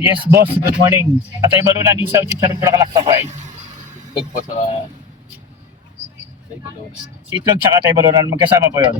Yes, boss. Good morning. Atay Balunan, isaw, chicharon, bulaklak, takway. Itlog po sa Balunan. Itlog tsaka Atay Balunan, magkasama po yun.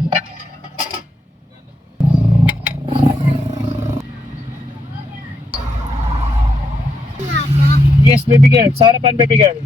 Yes, baby girl. Sa harapan, baby girl.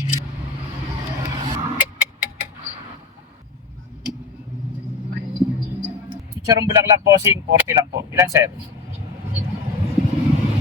Chicharon, bulaklak, bossing, 40 lang po. Ilan, sir?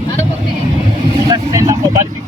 Ano po eh? Plus 10 lang po. Bali,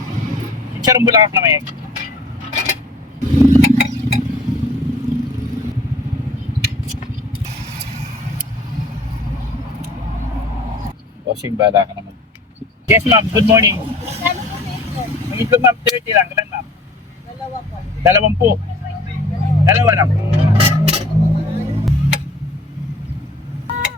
chicharon, bulaklak na may egg. Bossing, bala ka naman. Yes, ma'am. Good morning. Ano po ito? Ang itlog, ma'am, 30 lang. Ilan, ma'am? Dalawa po. 20. Dalawa lang.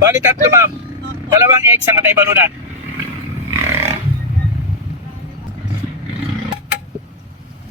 Bali, tatlo, ma'am. Dalawang eggs ang Atay Balunan.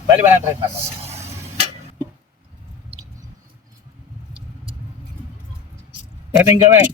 Bali, 100, ma'am. Dating gawin.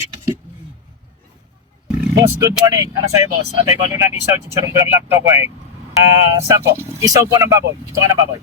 Boss, good morning. Ano sa'yo, boss? Atay Balunan, isaw, chichurong bulaklak, toko egg. Saan po? Isaw po ng baboy. Ito ka ng baboy.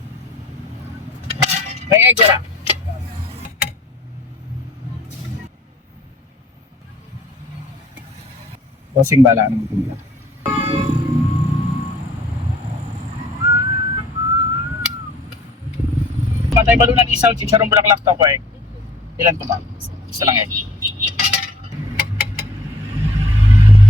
May egg wala. Bossing, bala ka naman. Atay Balunan, isaw, chichurong bulaklak, toko egg. Ilan po, ma'am? Isa lang egg.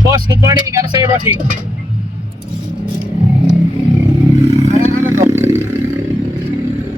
Boss, good morning. Ano sa'yo, bossing? Ano to?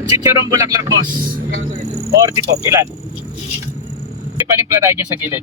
Chicharon bulaklak, boss. 40 po. Ilan? Panimpla tayo dyan sa gilid.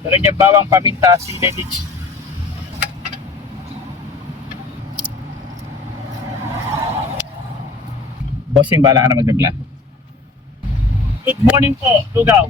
Pero dyan bawang, paminta, sili, leech. Bossing, bala ka na magdagla. Good morning po, Lugaw.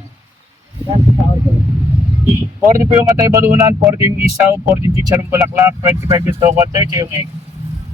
40 po yung Atay Balunan, 40 yung isaw, 40 yung chicharon bulaklak, 25 yung toko, 30 yung egg.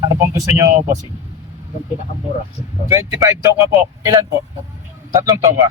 Ano pong gusto nyo, bossing? Yung pinakamura. 25 toka po. Ilan po? Tatlong toka.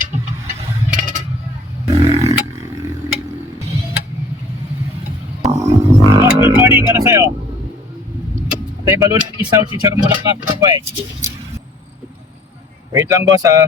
Good morning. Ano sa'yo? Atay Balunan, isaw, chicharon bulaklak, toko egg. Wait lang, boss, ha.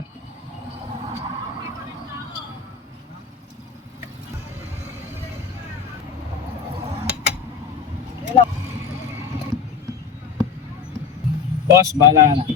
Boss, bala na.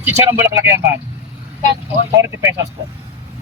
Chicharon bulaklak yan, man. 40 pesos po.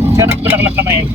Chicharon bulaklak na may egg.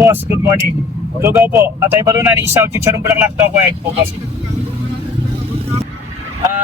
Boss, good morning. Lugaw po. Atay Balunan, isaw, chicharon bulaklak, toko egg po, boss.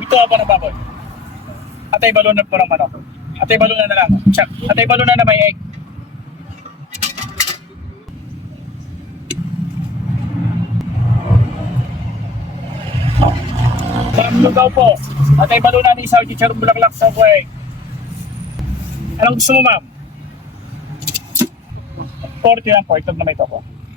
Dito ako ng baboy. Atay Balunan po ng manok. Atay Balunan na lang. Atay Balunan na may egg. Ma'am, Lugaw po. Atay Balunan, isaw, chicharon bulaklak, toko egg. Anong gusto mo, ma'am? 40 lang po. Itlog na may toko.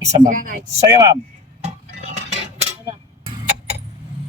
Isa, ma'am. Sa'yo, ma'am.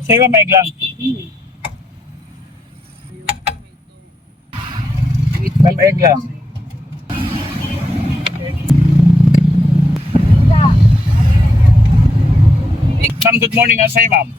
Sa'yo, ma'am, egg lang. Ma'am, egg lang. Ma'am, good morning. Ano sa'yo, ma'am?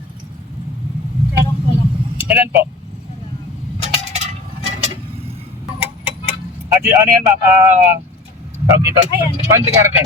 Sarong ko lang. Ilan po? Ano yan, ma'am? Tawag dito. Panty karne.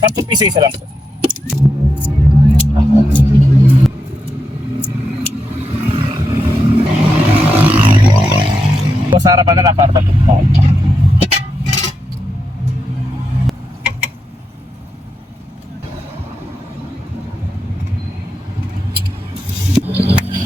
10 piso isa lang po. Boss, harapan na lang para tapos.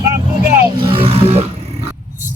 Ma'am, Lugaw!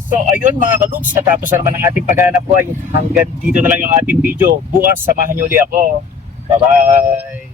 So ayun mga kalubs, natapos na naman ang ating paghahanap buhay. Hanggang dito na lang yung ating video. Bukas, samahan niyo ulit ako. Bye-bye!